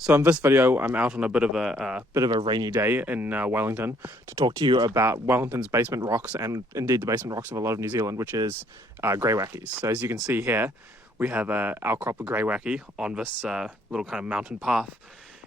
So in this video, I'm out on a bit of a rainy day in Wellington to talk to you about Wellington's basement rocks and indeed the basement rocks of a lot of New Zealand, which is Greywackes. So as you can see here, we have a outcrop of Greywacke on this little kind of mountain path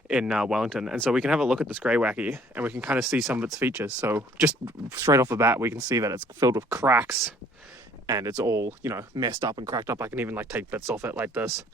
in Wellington, and so we can have a look at this Greywacke and we can kind of see some of its features. So just straight off the bat, we can see that it's filled with cracks and it's all, you know, messed up and cracked up. I can even like take bits off it like this.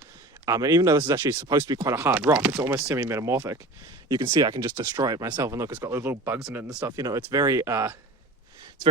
And even though this is actually supposed to be quite a hard rock, it's almost semi-metamorphic. You can see I can just destroy it myself, and look, it's got little bugs in it and stuff. You know, it's very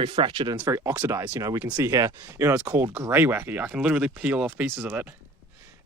fractured and it's very oxidized. You know, we can see here, you know, it's called Greywacke. I can literally peel off pieces of it,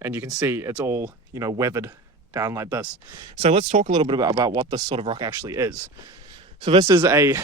and you can see it's all, you know, weathered down like this. So let's talk a little bit about what this sort of rock actually is. So this is a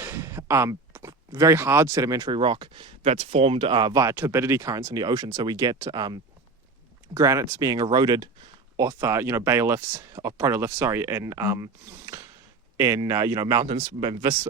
very hard sedimentary rock that's formed via turbidity currents in the ocean. So we get granites being eroded off, you know, baoliths or protoliths, sorry, in you know, mountains, these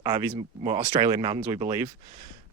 Australian mountains, we believe,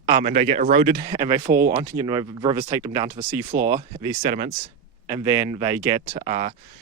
and they get eroded and they fall onto, you know, rivers take them down to the sea floor, these sediments, and then they get,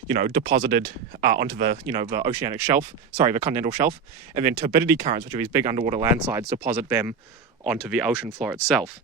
you know, deposited onto the, you know, the oceanic shelf, sorry, the continental shelf, and then turbidity currents, which are these big underwater landslides, deposit them onto the ocean floor itself.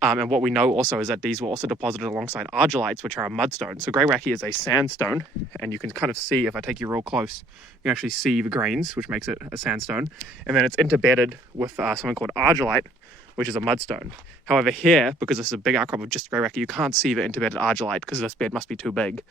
And what we know also is that these were also deposited alongside argillites, which are a mudstone. So Greywacke is a sandstone, and you can kind of see, if I take you real close, you can actually see the grains, which makes it a sandstone. And then it's interbedded with something called argillite, which is a mudstone. However, here, because this is a big outcrop of just Greywacke, you can't see the interbedded argillite because this bed must be too big.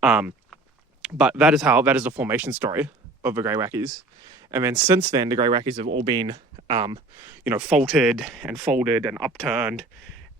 But that is the formation story of the Greywackes. And then since then, the Greywackes have all been, you know, faulted and folded and upturned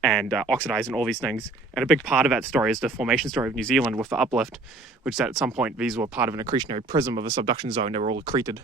and oxidized and all these things. And a big part of that story is the formation story of New Zealand with the uplift, which is that at some point these were part of an accretionary prism of a subduction zone. They were all accreted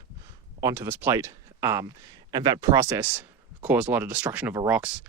onto this plate. And that process caused a lot of destruction of the rocks.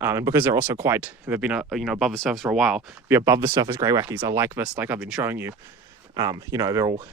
And because they're also they've been, you know, above the surface for a while, the above the surface Greywackes are like this, like I've been showing you. You know, they're all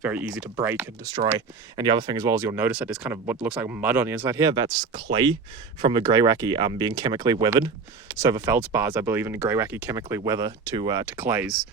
very easy to break and destroy. And the other thing as well is you'll notice that there's kind of what looks like mud on the inside here. That's clay from the Greywacke being chemically weathered. So the feldspars, I believe, in the Greywacke chemically weather to clays.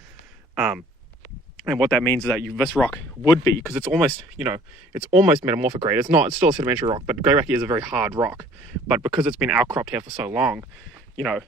And what that means is that this rock would be, because it's almost, you know, it's almost metamorphic grade. It's not, it's still a sedimentary rock, but Greywacke is a very hard rock. But because it's been outcropped here for so long, you know,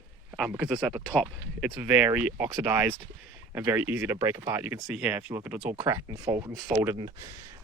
because it's at the top, it's very oxidized and very easy to break apart. You can see here, if you look at it, it's all cracked and folded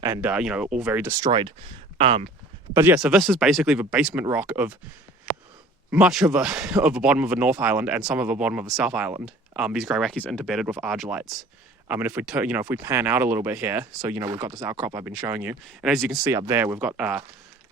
and you know, all very destroyed. But yeah, so this is basically the basement rock of much of the bottom of the North Island and some of the bottom of the South Island. These Greywackes interbedded with argillites. And if we you know, if we pan out a little bit here, so, you know, we've got this outcrop I've been showing you, and as you can see up there, we've got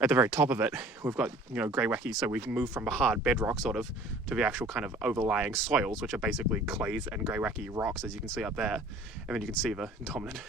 at the very top of it, we've got, you know, Greywackes, so we can move from the hard bedrock sort of to the actual kind of overlying soils, which are basically clays and Greywacke rocks, as you can see up there. And then you can see the dominant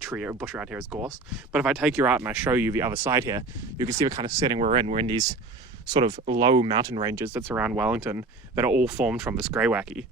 tree or bush around here is gorse. But if I take you out and I show you the other side here, you can see the kind of setting we're in. We're in these sort of low mountain ranges that surround Wellington that are all formed from this Greywacke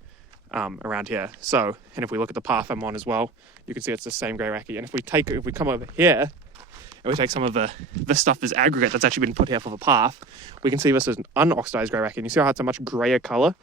around here. So, and if we look at the path I'm on as well, you can see it's the same Greywacke. And if we come over here, and we take some of this stuff, this aggregate that's actually been put here for the path, we can see this is an unoxidized Greywacke. And you see how it's a much grayer color?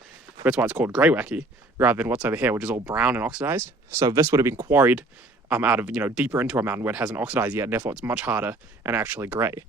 That's why it's called Greywacke, rather than what's over here, which is all brown and oxidized. So this would have been quarried out of, you know, deeper into a mountain where it hasn't oxidized yet, and therefore it's much harder and actually gray.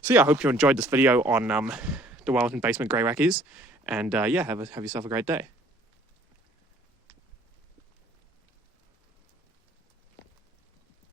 So yeah, I hope you enjoyed this video on the Wellington basement Greywackes, and yeah, have yourself a great day.